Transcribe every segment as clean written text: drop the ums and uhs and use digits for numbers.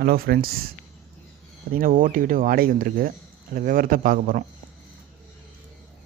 Hello friends, பார்த்திங்கன்னா ஓட்டி வீடு வாடகைக்கு வந்திருக்கு. அதில் விவரத்தை பார்க்க போகிறோம்.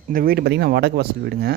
இந்த வீடு பார்த்திங்கன்னா வடக்கு வாசல் வீடுங்க.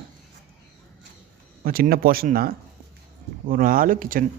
ஒரு சின்ன போர்ஷன் தான், ஒரு ஆளு கிச்சன்.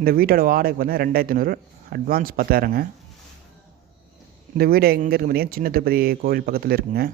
இந்த வீட்டோட வாடகை பார்த்தீங்கன்னா 2500, அட்வான்ஸ் 10,000ங்க. இந்த வீடு எங்கே இருக்குது பார்த்திங்கன்னா சின்ன திருப்பதி கோவில் பக்கத்தில் இருக்குங்க.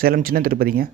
சேலம் சின்ன திருப்பதிங்க.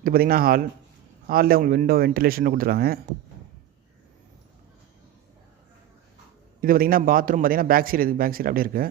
இது பார்த்திங்கன்னா ஹாலில் உங்களுக்கு விண்டோ வென்டிலேஷன் கொடுத்துருக்காங்க. இது பார்த்திங்கன்னா பாத்ரூம் பார்த்திங்கன்னா பேக் சைடு அப்படியே இருக்குது.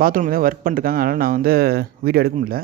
பாத்ரூம் வந்து ஒர்க் பண்ணிருக்காங்க, அதனால் நான் வந்து வீடியோ எடுக்க முடியல.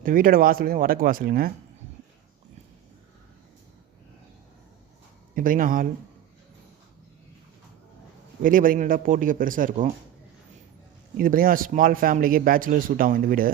இந்த வீட்டோட வாசல் வந்து வடக்கு வாசலுங்க. இது பார்த்திங்கன்னா ஹால். வெளியே பார்த்திங்கன்னா போட்டிக்கு பெருசாக இருக்கும். இது பார்த்திங்கன்னா ஸ்மால் ஃபேமிலிக்கு பேச்சுலர் சூட் ஆகும் இந்த வீடு.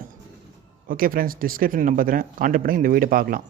ஓகே ஃப்ரெண்ட்ஸ், டிஸ்கிரிப்ஷன் நம்பர் தரேன், கான்டாக்ட் பண்ணி இந்த வீடை பார்க்கலாம்.